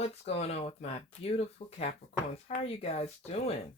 What's going on with my beautiful Capricorns? How are you guys doing?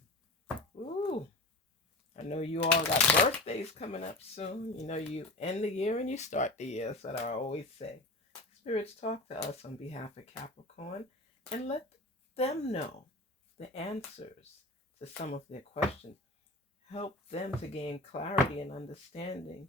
Ooh, I know you all got birthdays coming up soon. You know, you end the year and you start the year. That's what I always say. Spirits, talk to us on behalf of Capricorn and let them know the answers to some of their questions. Help them to gain clarity and understanding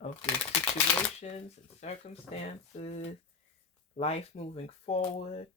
of their situations and circumstances, life moving forward.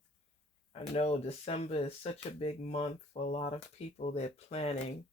I know December is such a big month for a lot of people. They're planning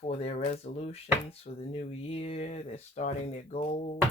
for their resolutions for the new year. They're starting their goals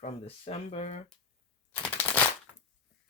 from December.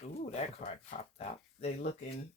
Ooh, that card popped out. They're looking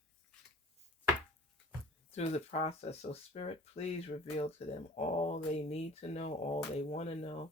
through the process. So Spirit, please reveal to them all they need to know, all they want to know.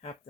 Help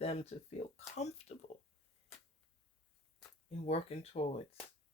them to feel comfortable in working towards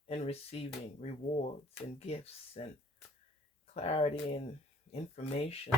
and receiving rewards and gifts and clarity and information,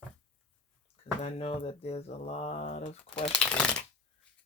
because I know that there's a lot of questions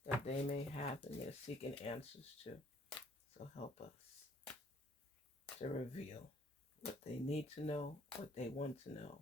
that they may have and they're seeking answers to. So help us to reveal what they need to know, what they want to know,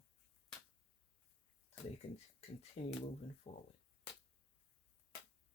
so they can continue moving forward.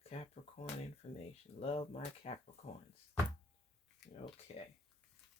Capricorn information. Love my Capricorns. Okay,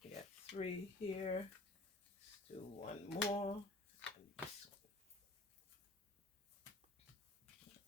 we got 3 here. Let's do one more.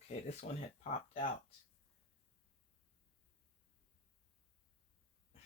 Okay, this one had popped out.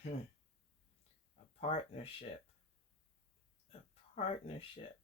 A partnership. A partnership.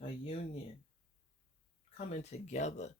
A union. Coming together.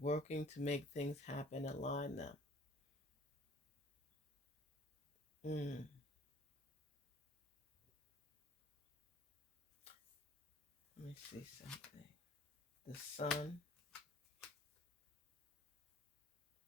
Working to make things happen, align them. Let me see something. The Sun.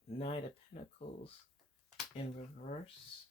Knight of Pentacles in reverse.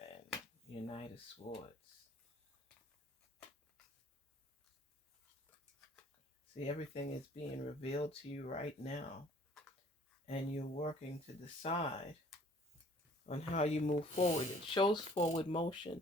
And Knight of Swords. See, everything is being revealed to you right now. And you're working to decide on how you move forward. It shows forward motion,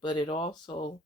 but it also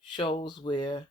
shows where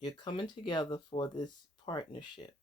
you're coming together for this partnership.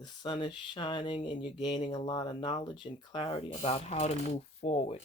The sun is shining and you're gaining a lot of knowledge and clarity about how to move forward.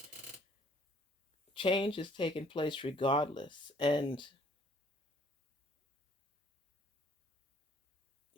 Change is taking place regardless, and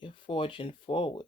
you're forging forward.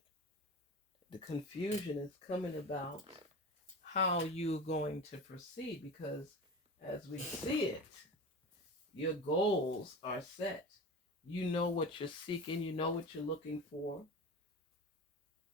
The confusion is coming about how you're going to proceed, because as we see it, your goals are set. You know what you're seeking, you know what you're looking for,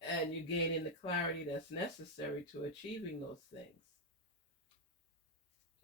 and you're gaining the clarity that's necessary to achieving those things.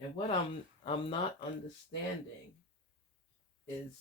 And what I'm not understanding is,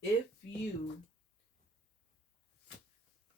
if you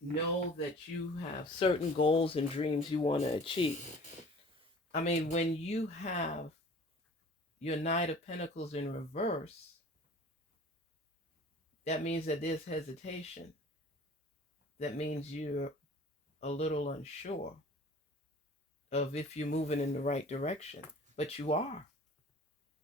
know that you have certain goals and dreams you want to achieve. I mean, when you have your Knight of Pentacles in reverse, that means that there's hesitation. That means you're a little unsure of if you're moving in the right direction. But you are.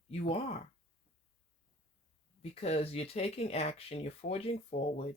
You are. Because you're taking action, you're forging forward,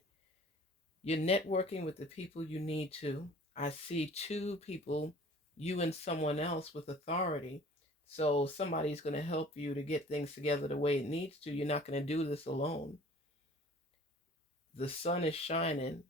you're networking with the people you need to. I see 2 people, you and someone else with authority. So somebody's going to help you to get things together the way it needs to. You're not going to do this alone. The sun is shining,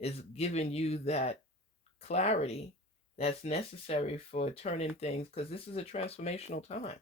is giving you that clarity that's necessary for turning things, because this is a transformational time.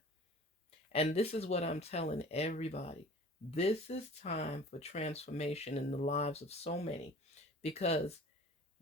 And this is what I'm telling everybody. This is time for transformation in the lives of so many, because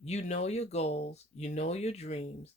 you know your goals, you know your dreams,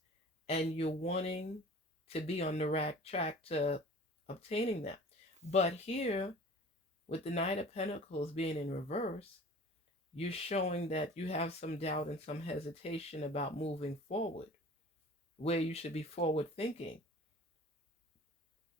and you're wanting to be on the right track to obtaining them. But here, with the Knight of Pentacles being in reverse, you're showing that you have some doubt and some hesitation about moving forward, where you should be forward thinking.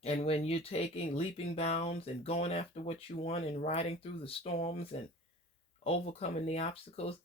And when you're taking leaping bounds and going after what you want and riding through the storms and overcoming the obstacles.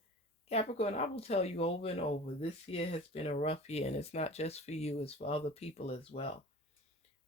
Capricorn, I will tell you over and over, this year has been a rough year, and it's not just for you, it's for other people as well.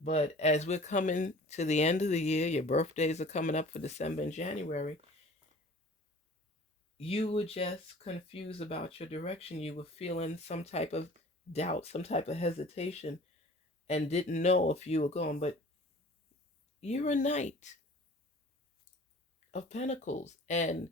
But as we're coming to the end of the year, your birthdays are coming up for December and January, you were just confused about your direction. You were feeling some type of doubt, some type of hesitation, and didn't know if you were going. But you're a knight of pentacles, and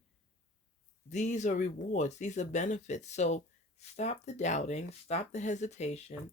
these are rewards, these are benefits. So stop the doubting, stop the hesitation,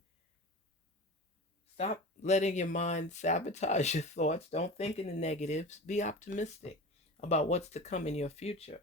stop letting your mind sabotage your thoughts. Don't think in the negatives. Be optimistic about what's to come in your future.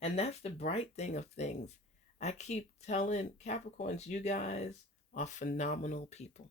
And that's the bright thing of things. I keep telling Capricorns, you guys are phenomenal people.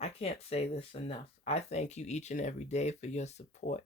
I can't say this enough. I thank you each and every day for your support.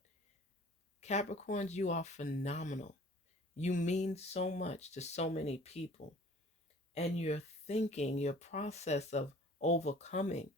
Capricorns, you are phenomenal. You mean so much to so many people. And your thinking, your process of overcoming,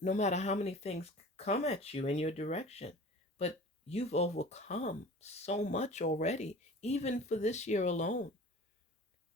no matter how many things come at you in your direction, but you've overcome so much already, even for this year alone.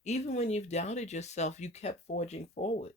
Even when you've doubted yourself, you kept forging forward.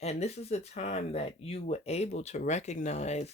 And this is a time that you were able to recognize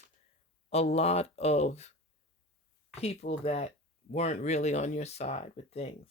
a lot of people that weren't really on your side with things.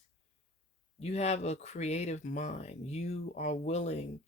You have a creative mind. You are willing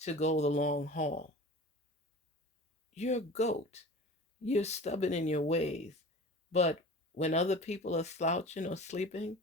to go the long haul. You're a goat. You're stubborn in your ways. But when other people are slouching or sleeping,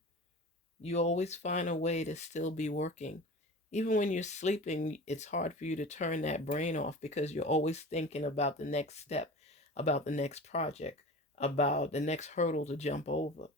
you always find a way to still be working. Even when you're sleeping, it's hard for you to turn that brain off because you're always thinking about the next step, about the next project, about the next hurdle to jump over.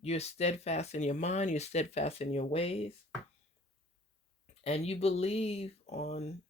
You're steadfast in your mind, you're steadfast in your ways, and you believe on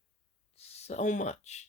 so much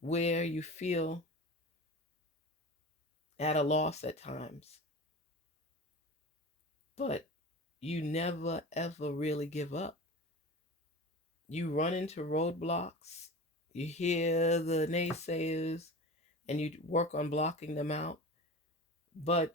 where you feel at a loss at times. But you never ever really give up. You run into roadblocks, you hear the naysayers, and you work on blocking them out. But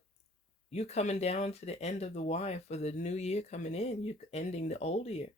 you're coming down to the end of the wire for the new year coming in. You're ending the old year.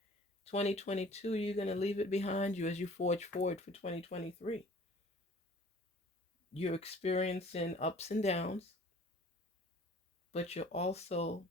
2022, you're going to leave it behind you as you forge forward for 2023. You're experiencing ups and downs, but you're also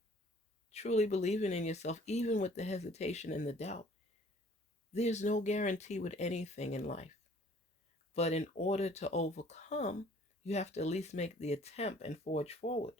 truly believing in yourself, even with the hesitation and the doubt. There's no guarantee with anything in life. But in order to overcome, you have to at least make the attempt and forge forward.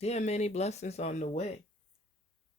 There are many blessings on the way.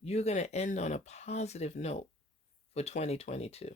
You're going to end on a positive note for 2022.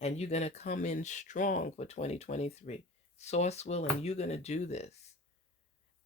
And you're going to come in strong for 2023. Source willing, you're going to do this.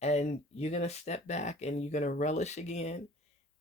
And you're going to step back and you're going to relish again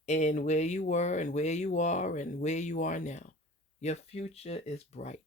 in where you were and where you are and where you are now. Your future is bright.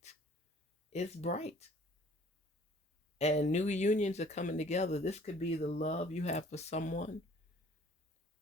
It's bright. And new unions are coming together. This could be the love you have for someone.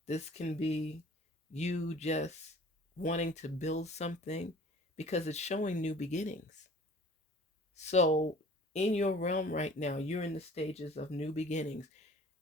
This can be you just wanting to build something because it's showing new beginnings. So in your realm right now, you're in the stages of new beginnings,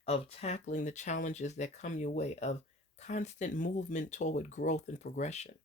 of tackling the challenges that come your way, of constant movement toward growth and progression.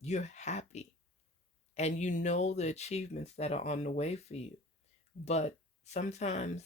You're happy and you know the achievements that are on the way for you. But sometimes,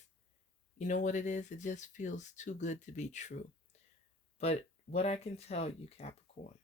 you know what it is? It just feels too good to be true. But what I can tell you, Capricorn,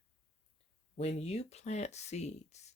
when you plant seeds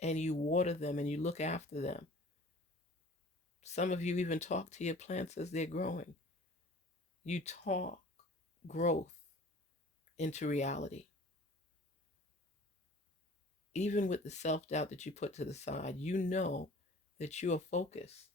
and you water them and you look after them, some of you even talk to your plants as they're growing. You talk growth into reality. Even with the self-doubt that you put to the side, you know that you are focused.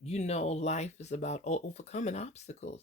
You know life is about overcoming obstacles.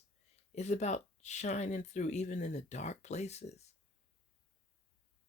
It's about shining through even in the dark places.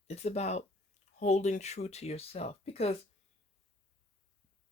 It's about holding true to yourself, because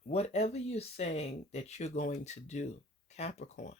whatever you're saying that you're going to do, Capricorn,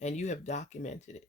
and you have documented it,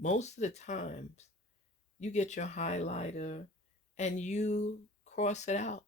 most of the times you get your highlighter and you cross it out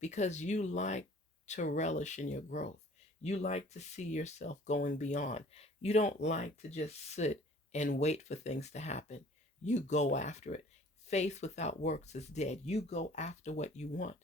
because you like to relish in your growth. You like to see yourself going beyond. You don't like to just sit and wait for things to happen. You go after it. Faith without works is dead. You go after what you want.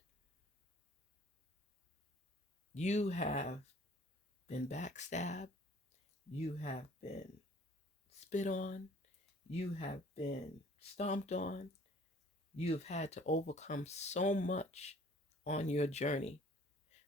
You have been backstabbed. You have been spit on. You have been stomped on. You've had to overcome so much on your journey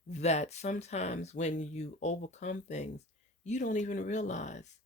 that sometimes when you overcome things, you don't even realize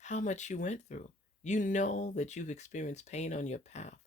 how much you went through. You know that you've experienced pain on your path,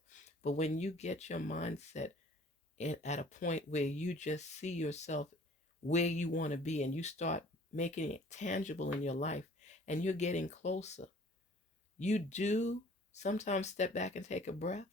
but when you get your mindset at a point where you just see yourself where you want to be and you start making it tangible in your life and you're getting closer, you do sometimes step back and take a breath,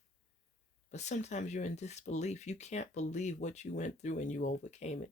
but sometimes you're in disbelief. You can't believe what you went through and you overcame it.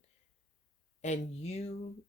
And you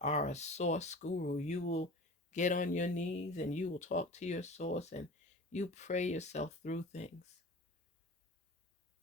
are a source guru. You will get on your knees and you will talk to your source and you pray yourself through things.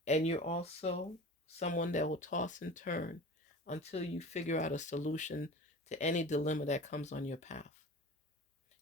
And you're also someone that will toss and turn until you figure out a solution to any dilemma that comes on your path.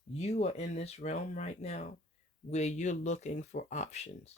You are in this realm right now where you're looking for options.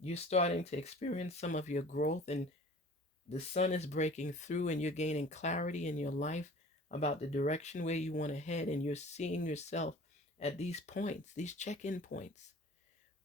You're starting to experience some of your growth, and the sun is breaking through and you're gaining clarity in your life about the direction where you want to head, and you're seeing yourself at these points, these check-in points,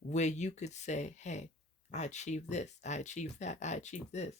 where you could say, hey, I achieved this, I achieved that, I achieved this.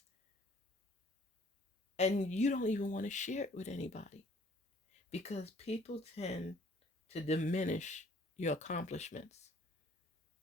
And you don't even want to share it with anybody because people tend to diminish your accomplishments.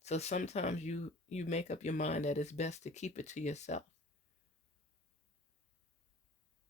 So sometimes you make up your mind that it's best to keep it to yourself.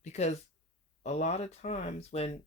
Because a lot of times when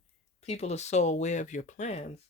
people are so aware of your plans,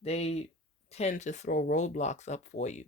they tend to throw roadblocks up for you.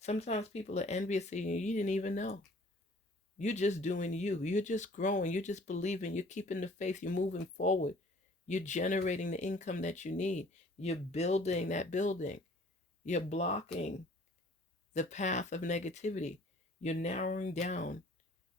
Sometimes people are envious of you. You didn't even know. You're just doing you. You're just growing. You're just believing. You're keeping the faith. You're moving forward. You're generating the income that you need. You're building that building. You're blocking the path of negativity. You're narrowing down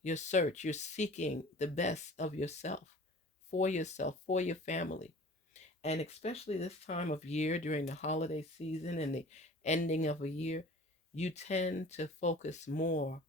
your search. You're seeking the best of yourself, for your family. And especially this time of year during the holiday season and the ending of a year, you tend to focus more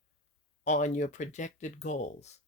on your projected goals.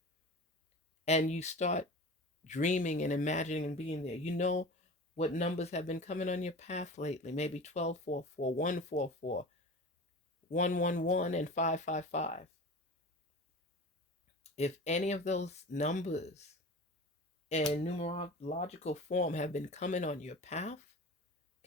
And you start dreaming and imagining and being there. You know what numbers have been coming on your path lately. Maybe 1244, 144, 111, and 555. If any of those numbers in numerological form have been coming on your path,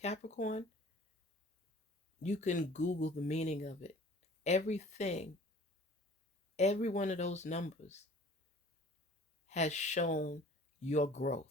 Capricorn, you can Google the meaning of it. Everything, every one of those numbers has shown your growth.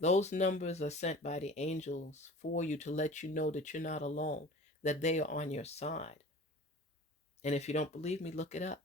Those numbers are sent by the angels for you to let you know that you're not alone, that they are on your side. And if you don't believe me, look it up.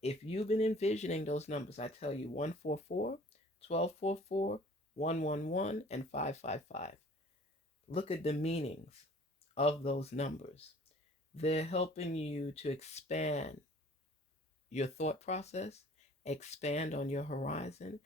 If you've been envisioning those numbers, I tell you 144, 1244, 111, and 555. Look at the meanings of those numbers. They're helping you to expand your thought process, expand on your horizon,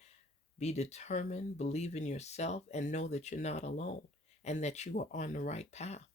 be determined, believe in yourself, and know that you're not alone and that you are on the right path.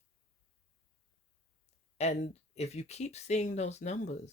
And if you keep seeing those numbers,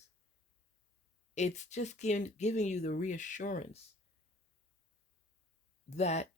it's just giving you the reassurance that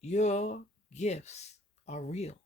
your gifts are real.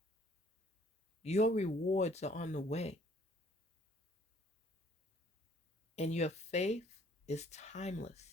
Your rewards are on the way. And your faith is timeless.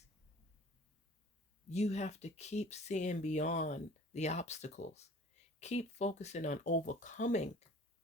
You have to keep seeing beyond the obstacles. Keep focusing on overcoming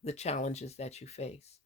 the challenges that you face.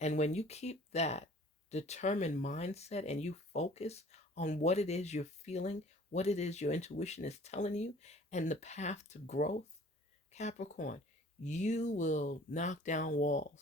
And when you keep that determined mindset and you focus on what it is you're feeling, what it is your intuition is telling you, and the path to growth, Capricorn, you will knock down walls.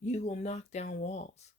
You will knock down walls.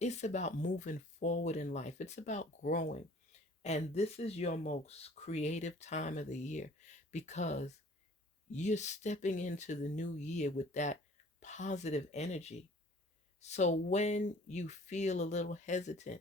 It's about moving forward in life. It's about growing. And this is your most creative time of the year because you're stepping into the new year with that positive energy. So when you feel a little hesitant,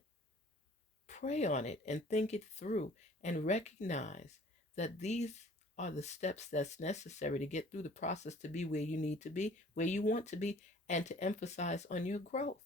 pray on it and think it through and recognize that these are the steps that's necessary to get through the process to be where you need to be, where you want to be, and to emphasize on your growth.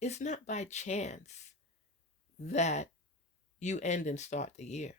It's not by chance that you end and start the year.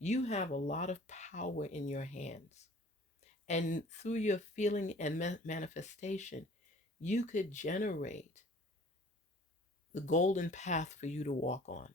You have a lot of power in your hands. And through your feeling and manifestation, you could generate the golden path for you to walk on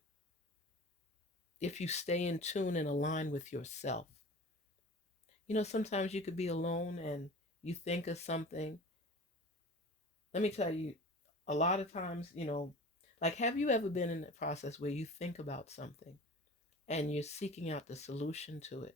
if you stay in tune and align with yourself. Sometimes you could be alone and you think of something. Let me tell you, a lot of times, like, have you ever been in a process where you think about something and you're seeking out the solution to it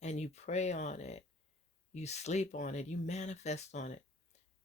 and you pray on it, you sleep on it, you manifest on it,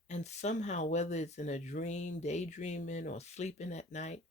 and somehow, whether it's in a dream, daydreaming, or sleeping at night,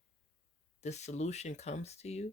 the solution comes to you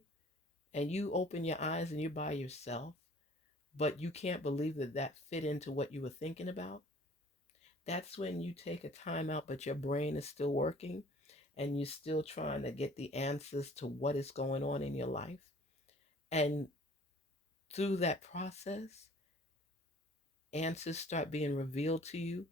and you open your eyes and you're by yourself, but you can't believe that that fit into what you were thinking about? That's when you take a time out, but your brain is still working and you're still trying to get the answers to what is going on in your life. And through that process, answers start being revealed to you.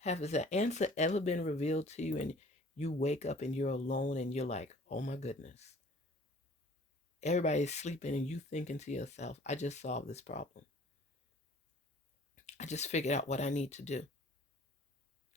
Has an answer ever been revealed to you and you wake up and you're alone and you're like, oh my goodness, everybody's sleeping and you thinking to yourself, I just solved this problem. I just figured out what I need to do.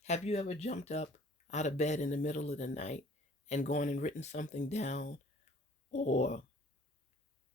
Have you ever jumped up out of bed in the middle of the night and gone and written something down, or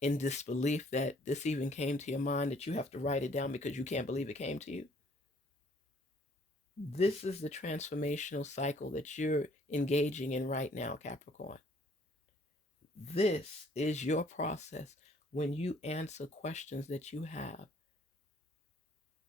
in disbelief that this even came to your mind, that you have to write it down because you can't believe it came to you? This is the transformational cycle that you're engaging in right now, Capricorn. This is your process when you answer questions that you have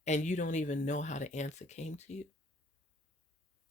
and you don't even know how the answer came to you.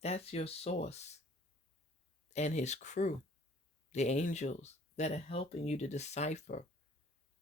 That's your source and his crew, the angels that are helping you to decipher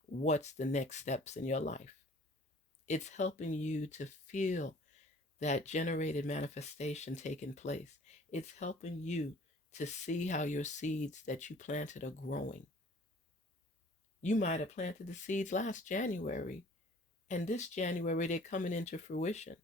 what's the next steps in your life. It's helping you to feel that generated manifestation taking place. It's helping you to see how your seeds that you planted are growing. You might have planted the seeds last January, and this January they're coming into fruition.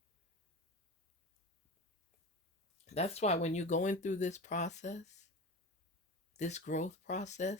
That's why when you're going through this process, this growth process,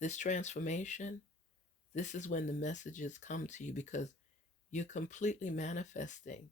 this transformation, this is when the messages come to you, because you're completely manifesting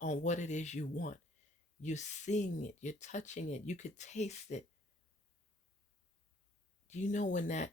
on what it is you want. You're seeing it, you're touching it, you could taste it. Do you know when that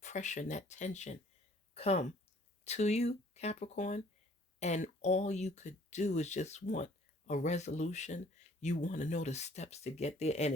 pressure and that tension come to you, Capricorn, and all you could do is just want a resolution? You want to know the steps to get there, and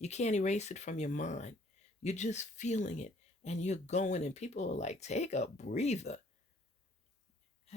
you can't erase it from your mind. You're just feeling it and you're going, and people are like, take a breather.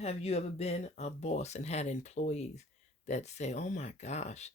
Have you ever been a boss and had employees that say, oh my gosh,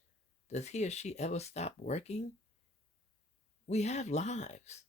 does he or she ever stop working? We have lives.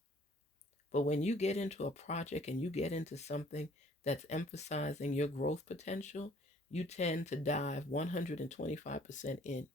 But when you get into a project and you get into something that's emphasizing your growth potential, you tend to dive 125% in.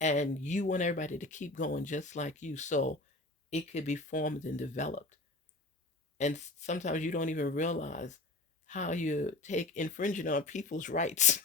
And you want everybody to keep going just like you, so it could be formed and developed. And sometimes you don't even realize how you take infringing on people's rights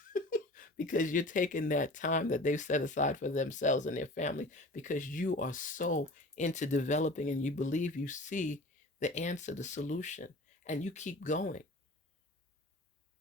because you're taking that time that they've set aside for themselves and their family, because you are so into developing and you believe you see the answer, the solution, and you keep going.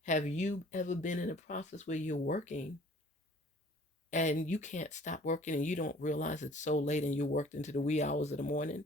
Have you ever been in a process where you're working and you can't stop working and you don't realize it's so late and you worked into the wee hours of the morning?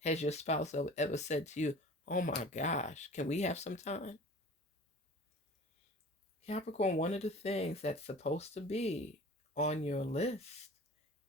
Has your spouse ever said to you, oh my gosh, can we have some time? Capricorn, one of the things that's supposed to be on your list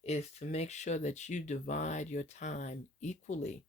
is to make sure that you divide your time equally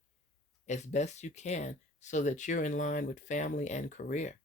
as best you can so that you're in line with family and career.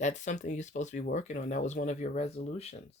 That's something you're supposed to be working on. That was one of your resolutions,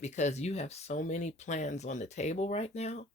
because you have so many plans on the table right now.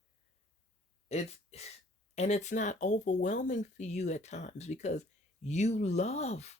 It's not overwhelming for you at times because you love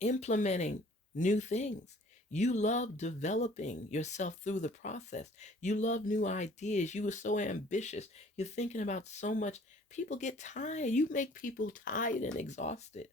implementing new things. You love developing yourself through the process. You love new ideas. You were so ambitious. You're thinking about so much. People get tired. You make people tired and exhausted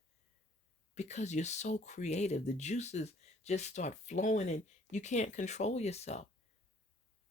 because you're so creative. The juices just start flowing and you can't control yourself.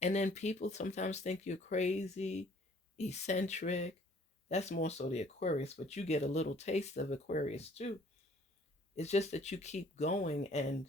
And then people sometimes think you're crazy, eccentric. That's more so the Aquarius, but you get a little taste of Aquarius too. It's just that you keep going, and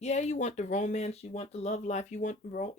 yeah, you want the romance, you want the love life, you want the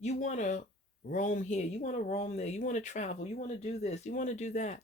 you want to roam here, you want to roam there, you want to travel, you want to do this, you want to do that.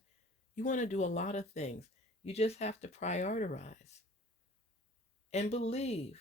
You want to do a lot of things. You just have to prioritize and believe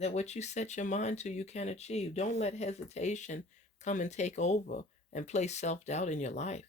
that what you set your mind to, you can achieve. Don't let hesitation come and take over and place self-doubt in your life.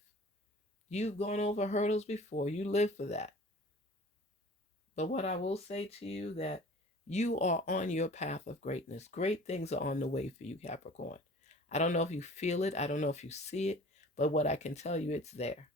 You've gone over hurdles before. You live for that. But what I will say to you, that you are on your path of greatness. Great things are on the way for you, Capricorn. I don't know if you feel it. I don't know if you see it. But what I can tell you, it's there.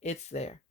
It's there.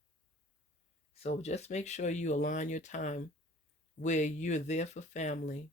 So just make sure you align your time where you're there for family,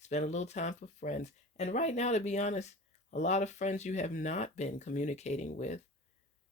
spend a little time for friends. And right now, to be honest, a lot of friends you have not been communicating with.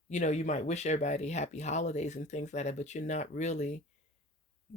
You know, you might wish everybody happy holidays and things like that, but you're not really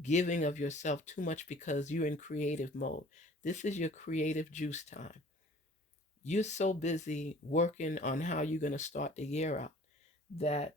giving of yourself too much because you're in creative mode. This is your creative juice time. You're so busy working on how you're going to start the year out that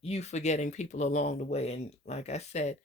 you forgetting people along the way. And like I said,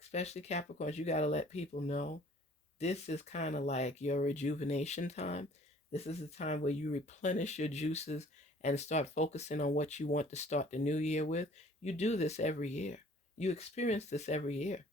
especially Capricorns, you got to let people know this is kind of like your rejuvenation time. This is a time where you replenish your juices and start focusing on what you want to start the new year with. You do this every year. You experience this every year.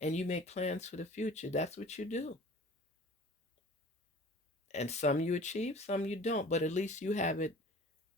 And you make plans for the future. That's what you do. And some you achieve, some you don't, but at least you have it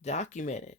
documented.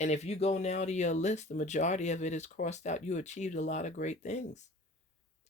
And if you go now to your list, the majority of it is crossed out. You achieved a lot of great things.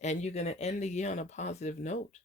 And you're going to end the year on a positive note.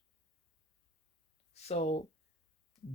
So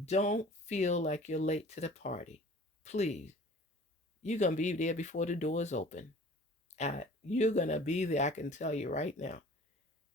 don't feel like you're late to the party. Please. You're going to be there before the doors open. You're going to be there, I can tell you right now.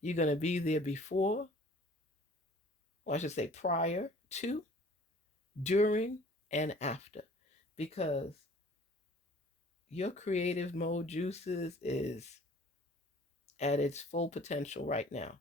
You're going to be there before, or I should say prior to, during, and after. Because your creative mode juices is at its full potential right now.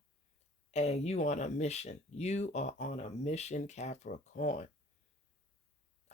And you on a mission. You are on a mission, Capricorn.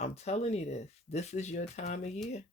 I'm telling you this. This is your time of year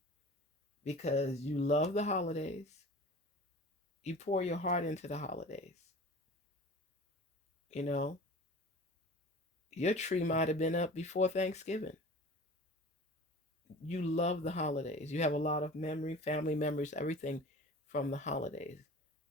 because you love the holidays. You pour your heart into the holidays. You know, your tree might have been up before Thanksgiving. You love the holidays. You have a lot of family memories, everything from the holidays.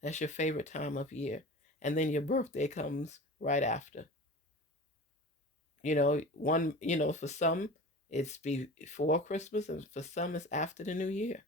That's your favorite time of year. And then your birthday comes right after. For some, it's before Christmas, and for some, it's after the new year.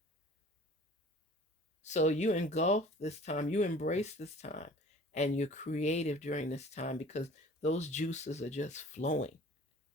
So you engulf this time, you embrace this time, and you're creative during this time because those juices are just flowing.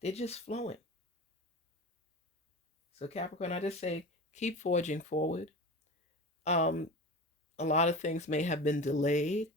They're just flowing. So Capricorn, I just say keep forging forward. A lot of things may have been delayed,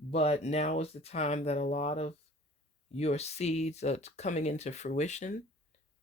but now is the time that a lot of your seeds are coming into fruition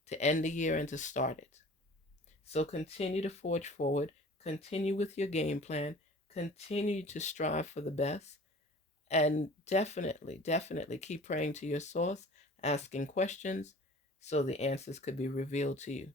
to end the year and to start it. So continue to forge forward, continue with your game plan, continue to strive for the best, and definitely keep praying to your source, asking questions so the answers could be revealed to you.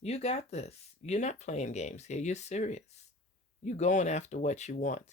You got this. You're not playing games here. You're serious. You're going after what you want.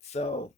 So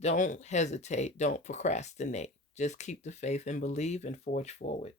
don't hesitate. Don't procrastinate. Just keep the faith and believe and forge forward.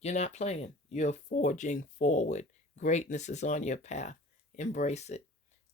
You're not playing. You're forging forward. Greatness is on your path. Embrace it.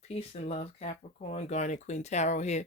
Peace and love, Capricorn. Garnetqueentarot here,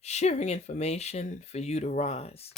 sharing information for you to rise.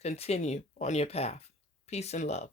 Continue on your path. Peace and love.